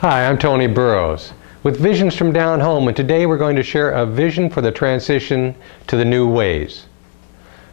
Hi, I'm Tony Burrows with Visions from Down Home, and today we're going to share a vision for the transition to the new ways.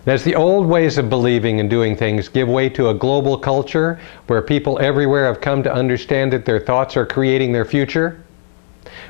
As the old ways of believing and doing things give way to a global culture where people everywhere have come to understand that their thoughts are creating their future,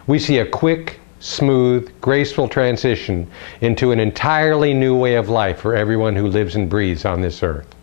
we see a quick, smooth, graceful transition into an entirely new way of life for everyone who lives and breathes on this earth.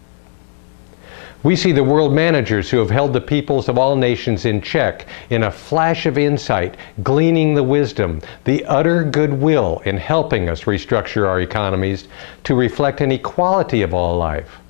We see the world managers who have held the peoples of all nations in check in a flash of insight, gleaning the wisdom, the utter goodwill in helping us restructure our economies to reflect an equality of all life,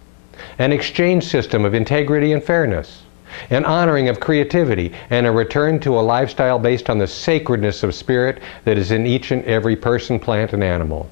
an exchange system of integrity and fairness, an honoring of creativity, and a return to a lifestyle based on the sacredness of spirit that is in each and every person, plant, and animal.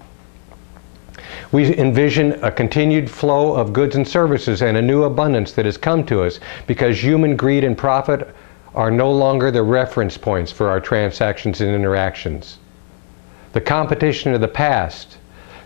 We envision a continued flow of goods and services and a new abundance that has come to us because human greed and profit are no longer the reference points for our transactions and interactions. The competition of the past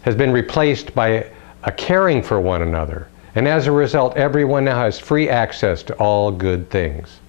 has been replaced by a caring for one another, and as a result, everyone now has free access to all good things.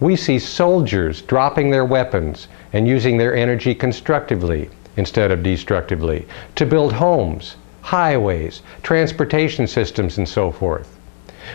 We see soldiers dropping their weapons and using their energy constructively instead of destructively, to build homes, highways, transportation systems, and so forth.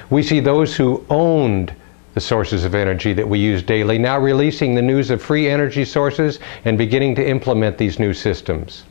We see those who owned the sources of energy that we use daily now releasing the news of free energy sources and beginning to implement these new systems.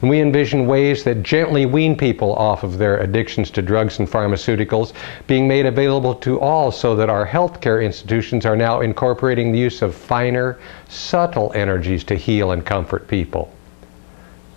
And we envision ways that gently wean people off of their addictions to drugs and pharmaceuticals being made available to all, so that our healthcare institutions are now incorporating the use of finer, subtle energies to heal and comfort people.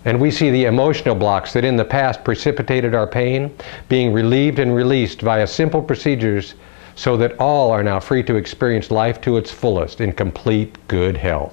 And we see the emotional blocks that in the past precipitated our pain being relieved and released via simple procedures so that all are now free to experience life to its fullest in complete good health.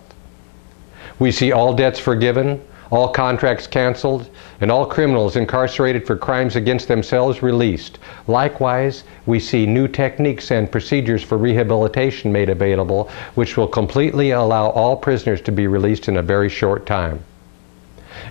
We see all debts forgiven, all contracts canceled, and all criminals incarcerated for crimes against themselves released. Likewise, we see new techniques and procedures for rehabilitation made available, which will completely allow all prisoners to be released in a very short time.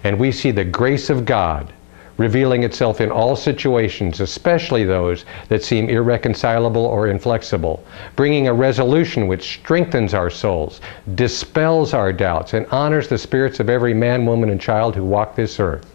And we see the grace of God revealing itself in all situations, especially those that seem irreconcilable or inflexible, bringing a resolution which strengthens our souls, dispels our doubts, and honors the spirits of every man, woman, and child who walk this earth.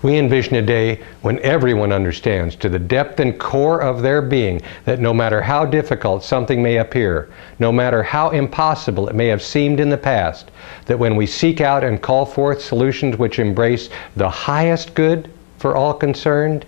We envision a day when everyone understands to the depth and core of their being that no matter how difficult something may appear, no matter how impossible it may have seemed in the past, that when we seek out and call forth solutions which embrace the highest good for all concerned,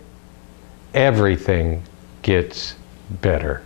everything gets better.